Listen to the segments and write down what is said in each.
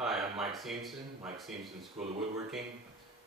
Hi, I'm Mike Siemsen, School of Woodworking,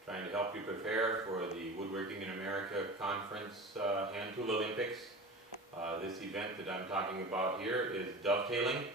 trying to help you prepare for the Woodworking in America Conference Hand Tool Olympics. This event that I'm talking about here is dovetailing,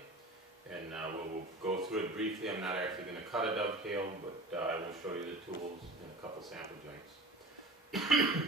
and we'll go through it briefly. I'm not actually going to cut a dovetail, but I will show you the tools and a couple sample joints. Excuse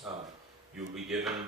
me. You'll be given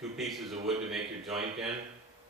2 pieces of wood to make your joint in.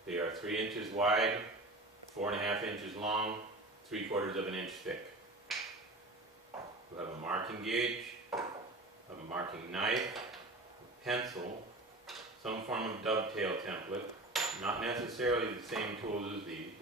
They are 3 inches wide, 4.5 inches long, 3/4 of an inch thick. You'll have a marking gauge, have a marking knife, a pencil, some form of dovetail template, not necessarily the same tools as these.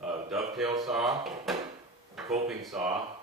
A dovetail saw, a coping saw,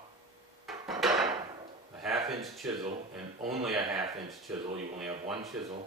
a 1/2 inch chisel, and only a 1/2 inch chisel. You only have 1 chisel,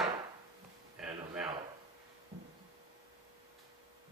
and a mallet.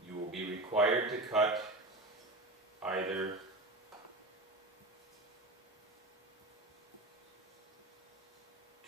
You will be required to cut either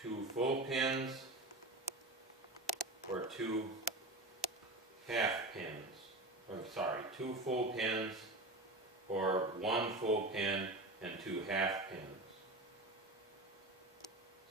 two full pins or 2 half pins. Or sorry, 2 full pins or 1 full pin and 2 half pins.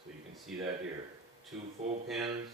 So you can see that here. 2 full pins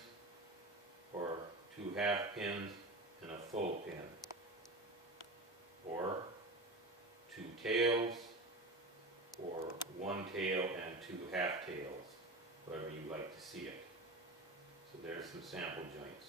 or 2 half pins and a full pin, or 2 tails, or 1 tail and 2 half tails, however you like to see it. So there's some sample joints.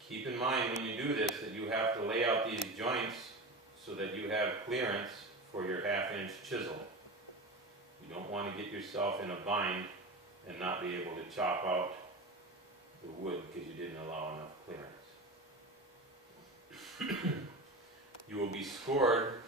Keep in mind when you do this that you have to lay out these joints so that you have clearance for your 1/2 inch chisel. You don't want to get yourself in a bind and not be able to chop out the wood because you didn't allow enough clearance. You will be scored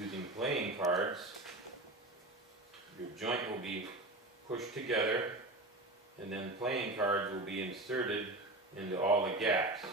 using playing cards. Your joint will be pushed together, and then playing cards will be inserted into all the gaps.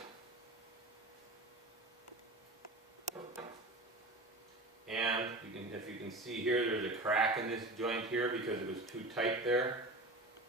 And if you can see here, there's a crack in this joint here because it was too tight there.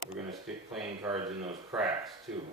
We're going to stick playing cards in those cracks too.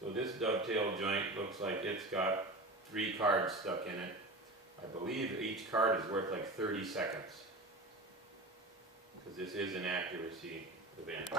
So this dovetail joint looks like it's got 3 cards stuck in it. I believe each card is worth like 30 seconds. Because this is an accuracy event.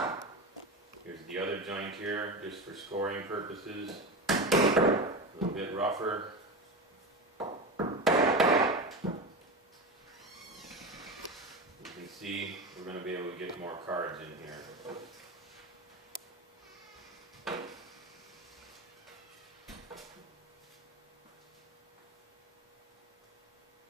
Here's the other joint here, just for scoring purposes. A little bit rougher. You can see we're going to be able to get more cards in here.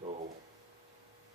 So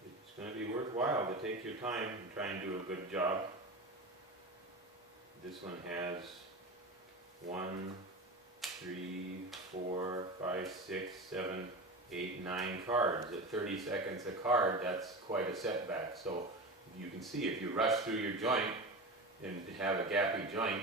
it's going to be worthwhile to take your time and try and do a good job. This one has 1, 3, 4, 5, 6, 7, 8, 9 cards. At 30 seconds a card, that's quite a setback. So you can see if you rush through your joint and have a gappy joint,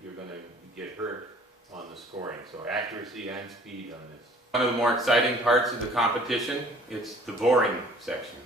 you're going to get hurt on the scoring. So accuracy and speed on this. One of the more exciting parts of the competition, it's the boring section.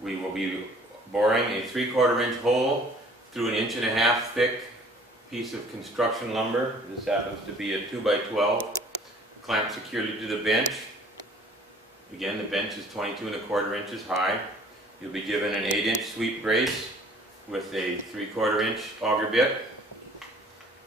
We will be boring a 3/4 inch hole through an 1.5 inch thick piece of construction lumber. This happens to be a 2x12, clamped securely to the bench. Again, the bench is 22¼ inches high. You'll be given an 8 inch sweep brace with a 3/4 inch auger bit.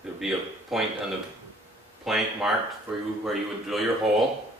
There'll be a point on the plank marked for you where you would drill your hole.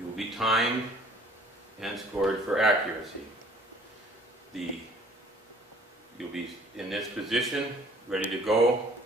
You will be timed and scored for accuracy. You'll be in this position, ready to go.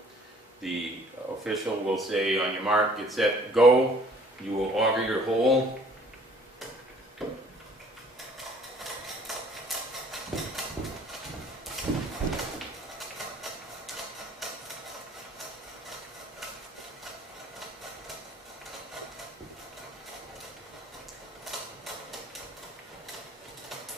The official will say, on your mark, get set, go. You will auger your hole.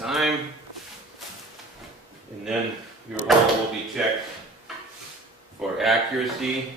Time, and then your hole will be checked for accuracy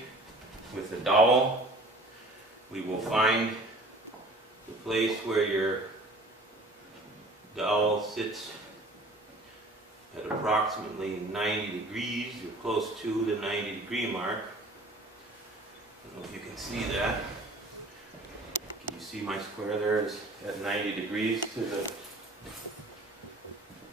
with the dowel. We will find the place where your dowel sits at approximately 90 degrees. You're close to the 90-degree mark. I don't know if you can see that. Can you see my square there is at 90 degrees to the...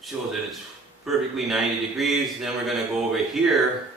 Shows that it's perfectly 90 degrees. Then we're going to go over here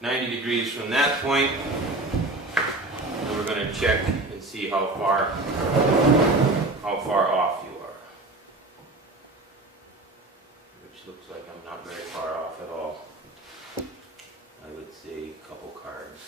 90 degrees from that point, and we're going to check and see how far off you are. Which looks like I'm not very far off at all. I would say a couple cards.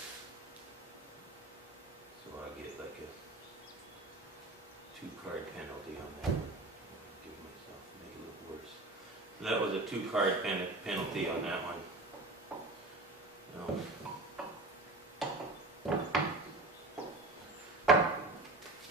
So I'll get like a 2-card penalty on that one. Give myself, make it look worse. So that was a 2-card penalty on that one.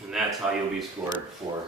And that's how you'll be scored for